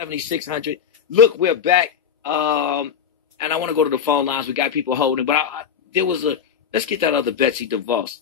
7,600. Look, we're back. And I want to go to the phone lines. We got people holding, but there was let's get that other Betsy DeVos.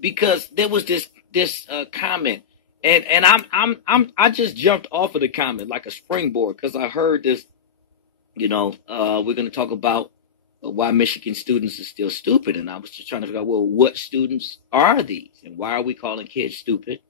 Because there was this comment, and I just jumped off of the comment like a springboard because I heard this. We're going to talk about why Michigan students are still stupid, and I was just trying to figure out, well, what students are these, and why are we calling kids stupid?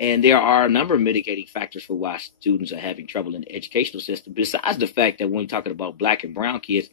And there are a number of mitigating factors for why students are having trouble in the educational system. Besides the fact that when we're talking about black and brown kids,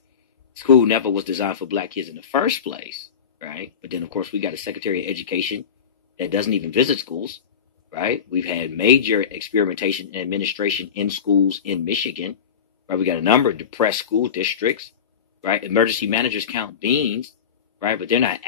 school never was designed for black kids in the first place, right? But then, of course, we got a Secretary of Education that doesn't even visit schools, right? We've had major experimentation and administration in schools in Michigan, right? We got a number of depressed school districts, right? Emergency managers count beans, right? But they're not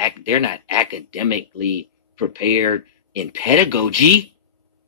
academically prepared in pedagogy,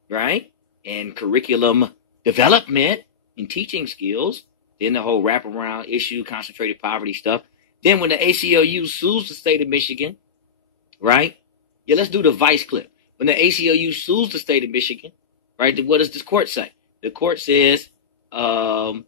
right? And curriculum development and teaching skills. Then the whole wraparound issue, concentrated poverty stuff. Then when the ACLU sues the state of Michigan, right? Yeah, let's do the Vice clip. When the ACLU sues the state of Michigan, right? What does this court say? The court says that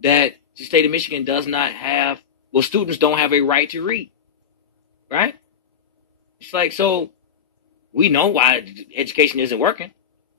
the state of Michigan does not have, students don't have a right to read, right? It's like, so we know why education isn't working.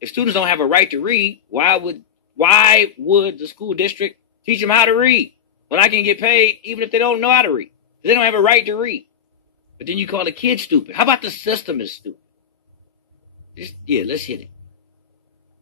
If students don't have a right to read, why would the school district teach them how to read when I can get paid even if they don't know how to read? They don't have a right to read. But then you call the kid stupid. How about the system is stupid? Let's hit it.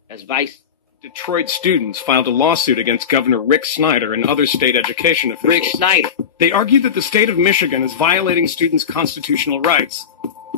That's Vice. Detroit students filed a lawsuit against Governor Rick Snyder and other state education officials. Rick Snyder. They argue that the state of Michigan is violating students' constitutional rights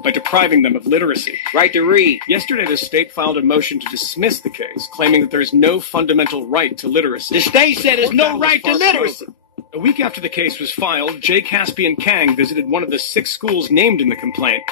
by depriving them of literacy. Right to read. Yesterday, the state filed a motion to dismiss the case, claiming that there is no fundamental right to literacy. The state said there's no right to literacy. A week after the case was filed, Jay Caspian Kang visited one of the 6 schools named in the complaint.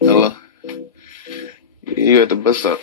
Hello. You at the bus stop.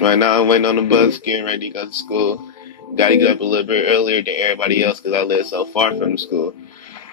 Right now, I'm waiting on the bus, getting ready to go to school. Got to get up a little bit earlier than everybody else because I live so far from the school.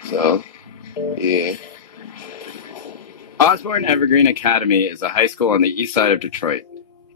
So, yeah. Osborne Evergreen Academy is a high school on the east side of Detroit.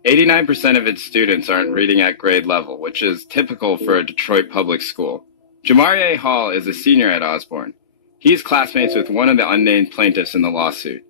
89% of its students aren't reading at grade level, which is typical for a Detroit public school. Jamarie Hall is a senior at Osborne. He's classmates with one of the unnamed plaintiffs in the lawsuit.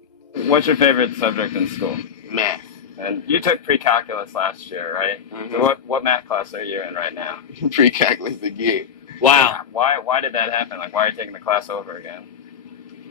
What's your favorite subject in school? Math. And you took pre-calculus last year, right? Mm-hmm. So what math class are you in right now? Pre-calculus again. Wow. Why did that happen? Like, why are you taking the class over again?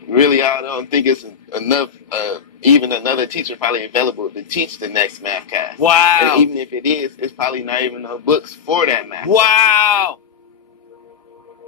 Really, I don't think it's enough, even another teacher probably available to teach the next math class. Wow. And even if it is, it's probably not even no books for that math. Wow.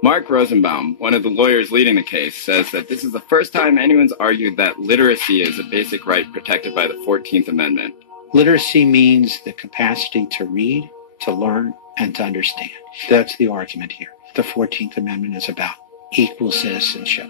Mark Rosenbaum, one of the lawyers leading the case, says that this is the first time anyone's argued that literacy is a basic right protected by the 14th Amendment. Literacy means the capacity to read, to learn, and to understand. That's the argument here. The 14th Amendment is about equal citizenship,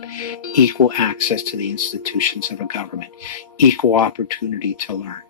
equal access to the institutions of a government, equal opportunity to learn,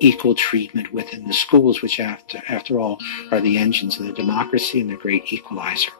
equal treatment within the schools, which after all are the engines of the democracy and the great equalizer.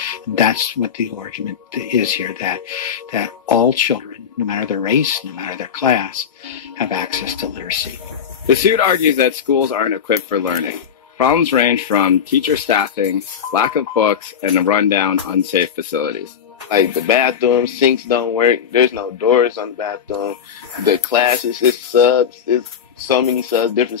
And that's what the argument is here, that all children, no matter their race, no matter their class, have access to literacy. The suit argues that schools aren't equipped for learning. Problems range from teacher staffing, lack of books, and a rundown, unsafe facilities. Like the bathroom sinks don't work. There's no doors on the bathroom. The classes, it's subs. It's so many subs, different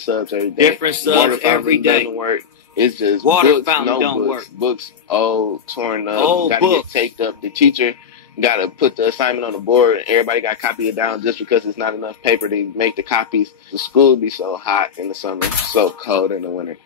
subs every day. Different subs Water every day. Doesn't work. It's just Water books, fountain no don't books. work. Books old, torn up. Old gotta books. get taped up. The teacher gotta put the assignment on the board. Everybody gotta copy it down just because it's not enough paper to make the copies. The school be so hot in the summer, so cold in the winter.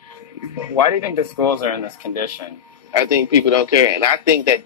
Why do you think the schools are in this condition? I think people don't care, and I think that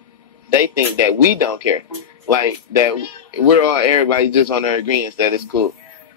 they think that we don't care. Like, that we're all, everybody just on their agreements that it's cool.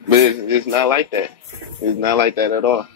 But it's not like that. It's not like that at all.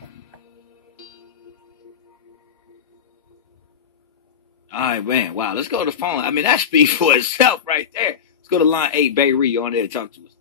All right, man. Wow. Let's go to the phone. I mean, that speaks for itself right there. Let's go to line 8. Bay Reed, you on there to talk to us.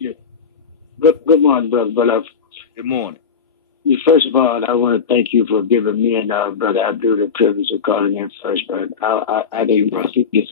Yeah. Good morning, brother. Good morning. First of all, I want to thank you for giving me and Brother Abdul the privilege of calling in first, but I didn't want to see this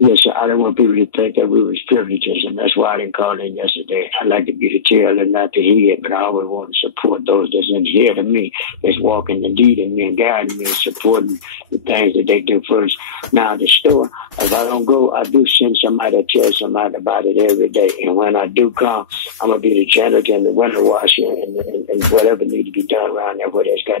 Yes, sir. I don't want people to think that we was privileges, and that's why I didn't call in yesterday. I like to be the tail and not the head, but I always want to support those that's in the head of me, that's walking and leading me and guiding me and supporting the things that they do first. Now, the store, if I don't go, I do send somebody to tell somebody about it every day. And when I do come, I'm going to be the janitor and the window washer and whatever need to be done around there, where there's got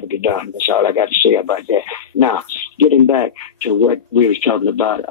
to be done. That's all I got to say about that. Now, getting back to what we was talking about,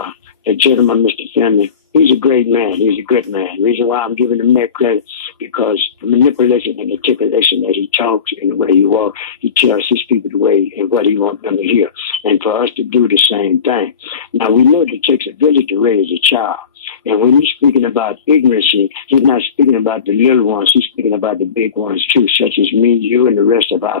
the gentleman, Mr. Finley, he's a great man. He's a good man. The reason why I'm giving him that credit, because the manipulation and articulation that he talks and the way he walks, he tells his people the way and what he wants them to hear. And for us to do the same thing. Now, we know that it takes a village to raise a child. And when he's speaking about ignorance, he's not speaking about the little ones. He's speaking about the big ones, too, such as me, you, and the rest of our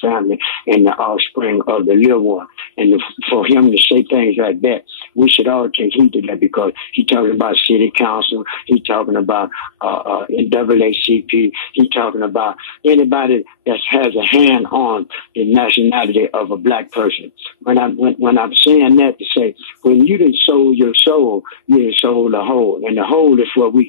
family and the offspring of the little one. And for him to say things like that, we should all take heed to that, because he's talking about city council. He's talking about NAACP. He's talking about anybody that has a hand on the nationality of a black person. When I'm saying that, to say, when you done sold your soul, you done sold the whole. And the whole is where we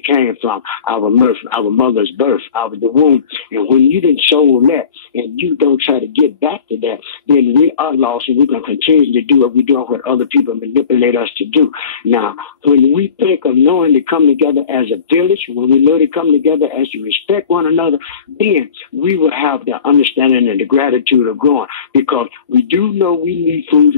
came from, our mother's birth, out of the womb. And when you done sold that and you don't try to get back to that, then we are lost, and we're going to continue to do what we're doing, what other people manipulate us to do. Now, when we think of knowing to come together as a village, when we know to come together as to respect one another, then we will have the understanding and the gratitude of growing, because we do know we need food.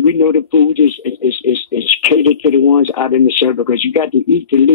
We know the food is catered to the ones out in the circle, because you got to eat to live,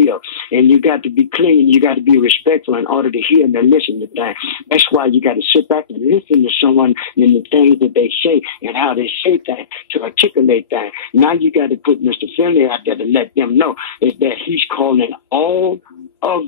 and you got to be clean. You got to be respectful in order to hear and to listen to things. That's why you got to sit back and listen to someone and the things that they say and how they say things, to articulate things. Now you got to put Mr. Finley out there to let them know that he's calling all of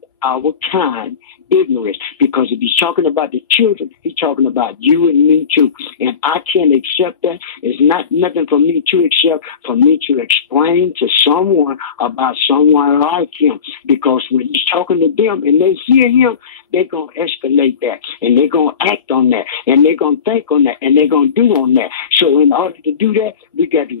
our kind ignorance, because if he's talking about the children, he's talking about you and me too. And I can't accept that. It's not nothing for me to accept, for me to explain to someone about someone like him, because when he's talking to them and they hear him, they're going to escalate that, and they're going to act on that, and they're going to think on that, and they're going to do on that. So in order to do that, we got to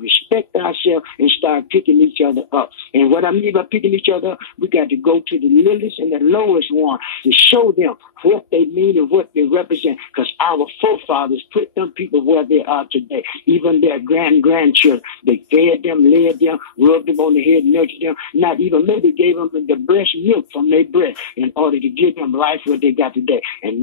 respect ourselves and start picking each other up. And what I mean by picking each other up, we got to go to the littlest and the lowest one to show them what they mean and what they represent, because our forefathers put them people where they are today. Even their grandchildren, they fed them, led them, rubbed them on the head, nurtured them, not even maybe gave them the breast milk from their breast in order to give them life what they got today. And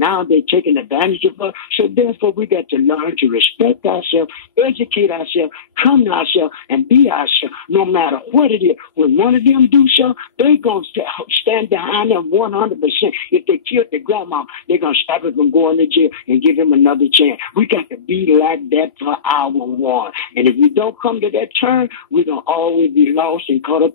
now they're taking advantage of us. So therefore, we got to learn to respect ourselves, educate ourselves, come to ourselves, and be ourselves, no matter what it is. When one of them do so, they're going to stand behind them 100%. If they killed their grandma, they're going to stop it from going to jail and give him another chance. We got to be like that for our one. And if we don't come to that turn, we're going to always be lost and caught up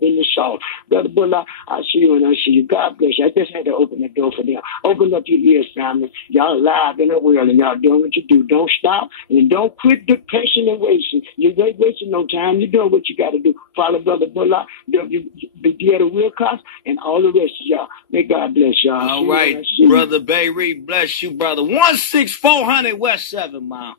in the salt. Brother Bullock, I see you and I see you. God bless you. I just had to open the door for them. Open up your ears, family. Y'all live in the world and y'all doing what you do. Don't stop and don't quit the patient and wasting. You ain't wasting no time. You're doing what you got to do. Follow Brother Bullock, Deetta Wilcox, and all the rest of y'all. May God bless y'all. All right, Brother Bay Reed, bless you, brother. 16400 West 7 Mile.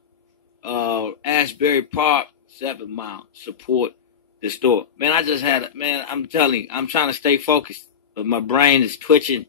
Ashbury Park, 7 Mile. Support the store. Man, I'm telling you, I'm trying to stay focused, but my brain is twitching.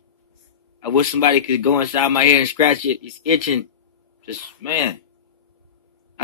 I wish somebody could go inside my head and scratch it. It's itching. I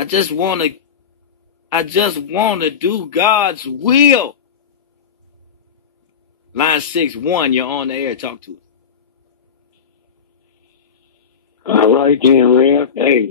just want to do God's will. Line 6-1, you're on the air. Talk to us. All right, then, Rev. Hey,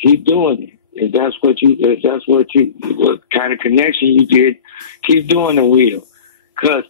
keep doing it. If that's what kind of connection you get, keep doing the wheel. Because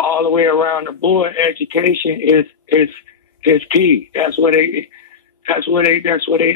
all the way around the board, education is key. That's what they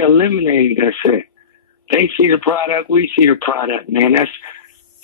eliminated. That's it. They see the product, we see the product, man.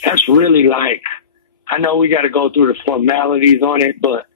That's really like, I know we got to go through the formalities on it, but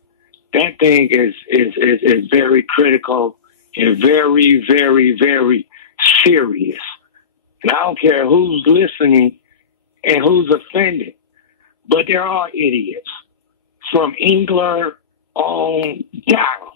that thing is very critical and very, very, very serious. And I don't care who's listening and who's offended, but there are idiots from Engler on down.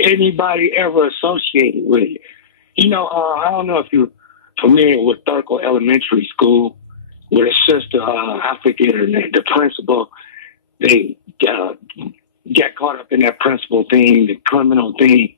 Anybody ever associated with it? I don't know if you're familiar with Thurko Elementary School, with a sister, I forget her name, the principal. They got caught up in that principal thing, the criminal thing.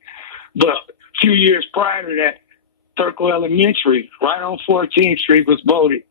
But a few years prior to that, Thurko Elementary, right on 14th Street, was voted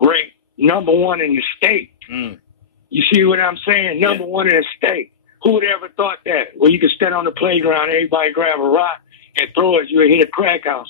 ranked number 1 in the state. You see what I'm saying? Number 1 in the state. Who would ever thought that? Well, you could stand on the playground, everybody grab a rock and throw it, you would hit a crack house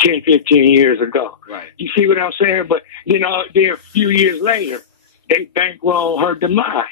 10, 15 years ago. Right. You see what I'm saying? But, then a few years later, they bankroll her demise.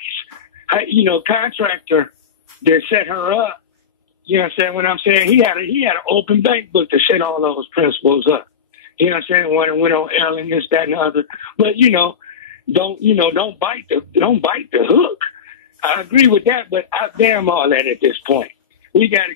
Contractor that set her up, you know what I'm saying? What I'm saying, he had an open bank book to set all those principles up. You know what I'm saying? One went on Ellen, this, that, and the other. But don't bite the hook. I agree with that, but I damn all that at this point. We gotta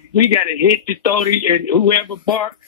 hit the 30, and whoever barked,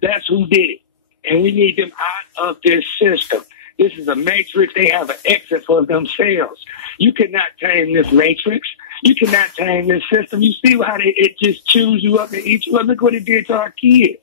that's who did it. And we need them out of this system. This is a matrix. They have an exit for themselves. You cannot tame this matrix. You cannot tame this system. You see how it just chews you up and eats you up. Look what it did to our kids.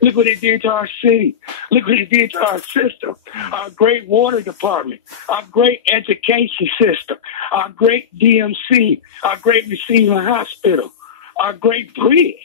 Look what it did to our city. Look what it did to our system. Our great water department. Our great education system. Our great DMC. Our great receiving hospital. Our great bridge.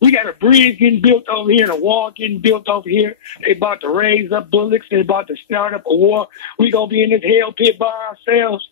We got a bridge getting built over here and a wall getting built over here. They about to raise up bullets. They about to start up a war. We gonna be in this hell pit by ourselves.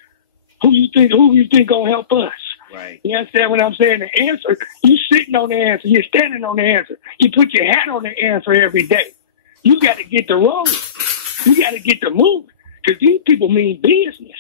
Who you think gonna help us? Right. You understand what I'm saying? The answer, you sitting on the answer. You're standing on the answer. You put your hat on the answer every day. You got to get the rolling. You got to get the moving. Because these people mean business.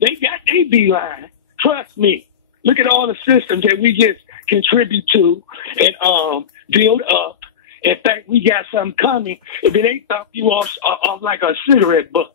They got their beeline. Trust me. Look at all the systems that we just contribute to and build up. In fact, we got something coming. If it ain't thump you off like a cigarette butt.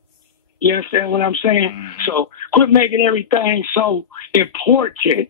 You understand what I'm saying? So quit making everything so important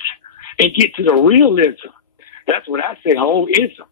and get to the realism. That's what I say, whole ism.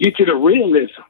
Get to the realism.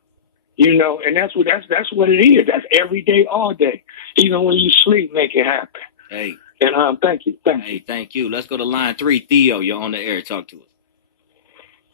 And that's what it is. That's every day, all day. Even when you sleep, make it happen. Hey. And thank you. Hey, thank you. Let's go to line 3. Theo, you're on the air. Talk to us.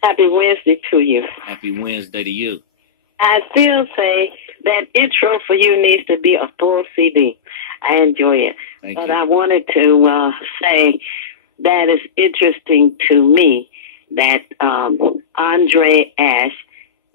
Happy Wednesday to you. Happy Wednesday to you. I still say that intro for you needs to be a full CD. I enjoy it. Thank but you. I wanted to say that it's interesting to me that Andre Ash,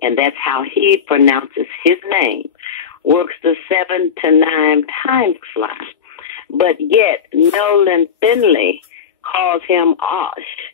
and that's how he pronounces his name, works the 7 to 9 time slot. But yet Nolan Finley calls him Osh.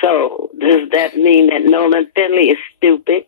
So does that mean that Nolan Finley is stupid?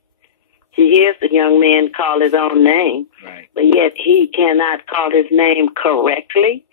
He hears the young man call his own name, right, but yet he cannot call his name correctly.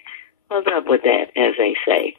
What's up with that, as they say?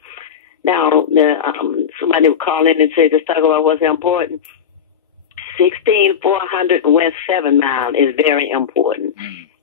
Now, somebody would call in and say, just talk about what's important. 16400 West 7 Mile is very important.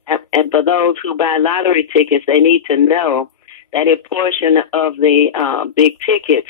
And for those who buy lottery tickets, they need to know that a portion of the big tickets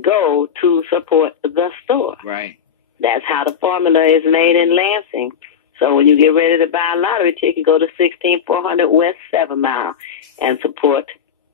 go to support the store. Right. That's how the formula is made in Lansing. So when you get ready to buy a lottery ticket, go to 16400 West 7 Mile and support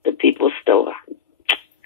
the people's store.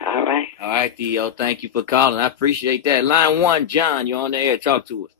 All right. All right, Theo. Thank you for calling. I appreciate that. Line 1, John, you're on the air. Talk to us.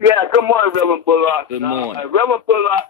Yeah, good morning, Reverend Bullock. Good morning. Reverend Bullock,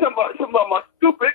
some of them are stupid.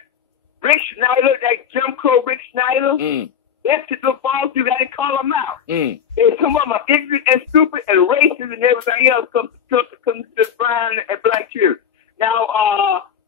Rick Schneider, that Jim Crow Rick Schneider, that's the boss, you got to call them out. And some of them are ignorant and stupid and racist and everything else comes to brown and black children. Now,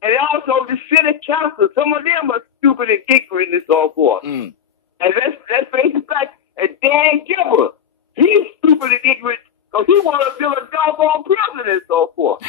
and also the city council, some of them are stupid and ignorant and so forth. And let's face the fact, and Dan Gilbert, he's stupid and ignorant because he wants to build a doggone prison and so forth.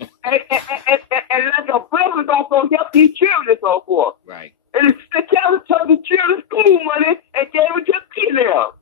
and like a prison also help these children and so forth. Right. And the council took the children school money and gave it to P&L.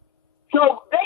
So they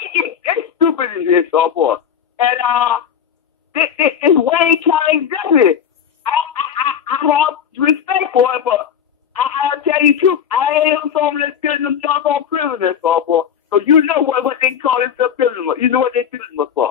stupid and so forth. And it's Wayne County executive. I have respect for it, but I'll tell you the truth. I am someone that's getting them doggone prison and so forth. So you know what they call this prison. You know what they prison for.